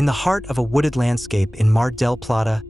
In the heart of a wooded landscape in Mar del Plata,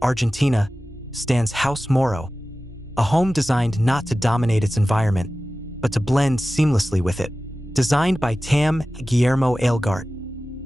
Argentina, stands House Moro, a home designed not to dominate its environment, but to blend seamlessly with it. Designed by Guillermo Elgart,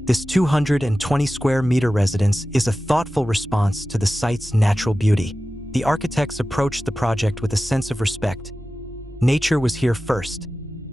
this 220 square meter residence is a thoughtful response to the site's natural beauty. The architects approached the project with a sense of respect. Nature was here first.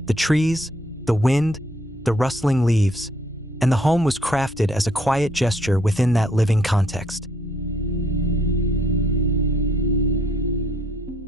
The trees, the wind, the rustling leaves, and the home was crafted as a quiet gesture within that living context.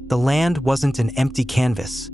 The land wasn't an empty canvas.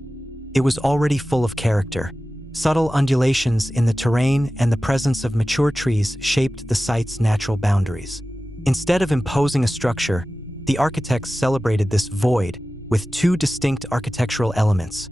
It was already full of character. Subtle undulations in the terrain and the presence of mature trees shaped the site's natural boundaries. Instead of imposing a structure, the architects celebrated this void with two distinct architectural elements: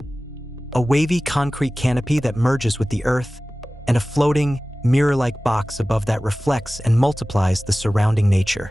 a wavy concrete canopy that merges with the earth, and a floating, mirror-like box above that reflects and multiplies the surrounding nature.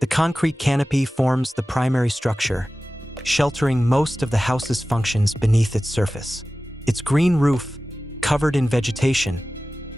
The concrete canopy forms the primary structure, sheltering most of the house's functions beneath its surface. Its green roof, covered in vegetation,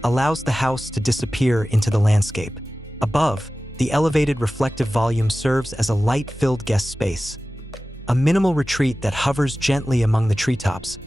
allows the house to disappear into the landscape. Above, the elevated reflective volume serves as a light-filled guest space, a minimal retreat that hovers gently among the treetops,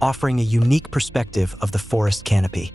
offering a unique perspective of the forest canopy.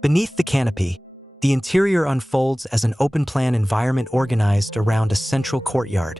Beneath the canopy, the interior unfolds as an open-plan environment organized around a central courtyard,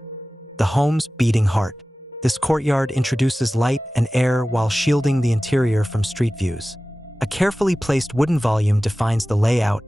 the home's beating heart. This courtyard introduces light and air while shielding the interior from street views. A carefully placed wooden volume defines the layout,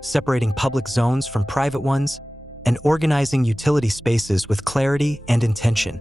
separating public zones from private ones and organizing utility spaces with clarity and intention.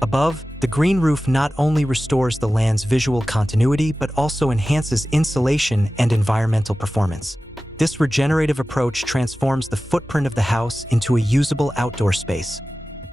Above, the green roof not only restores the land's visual continuity but also enhances insulation and environmental performance. This regenerative approach transforms the footprint of the house into a usable outdoor space,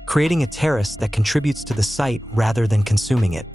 creating a terrace that contributes to the site rather than consuming it.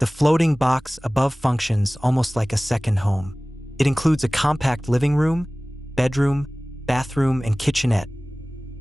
The floating box above functions almost like a second home. It includes a compact living room, bedroom, bathroom, and kitchenette,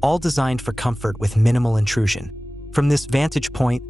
all designed for comfort with minimal intrusion. From this vantage point,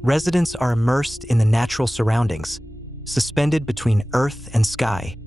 residents are immersed in the natural surroundings, suspended between earth and sky.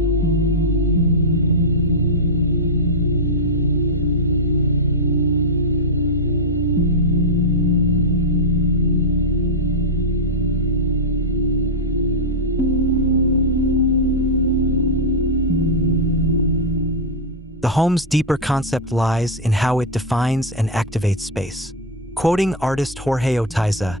The home's deeper concept lies in how it defines and activates space. Quoting artist Jorge Oteiza,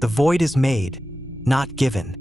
"The void is made, not given."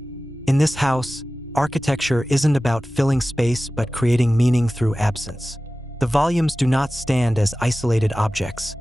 In this house, architecture isn't about filling space but creating meaning through absence. The volumes do not stand as isolated objects.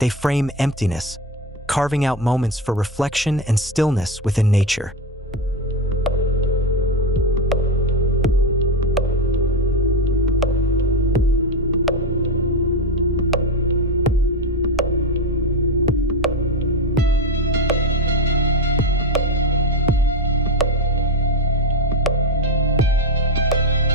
They frame emptiness, carving out moments for reflection and stillness within nature.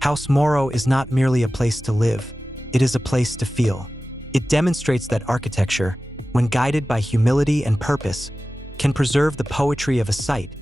House Moro is not merely a place to live, it is a place to feel. It demonstrates that architecture, when guided by humility and purpose, can preserve the poetry of a site,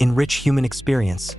enrich human experience,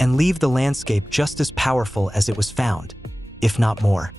and leave the landscape just as powerful as it was found, if not more.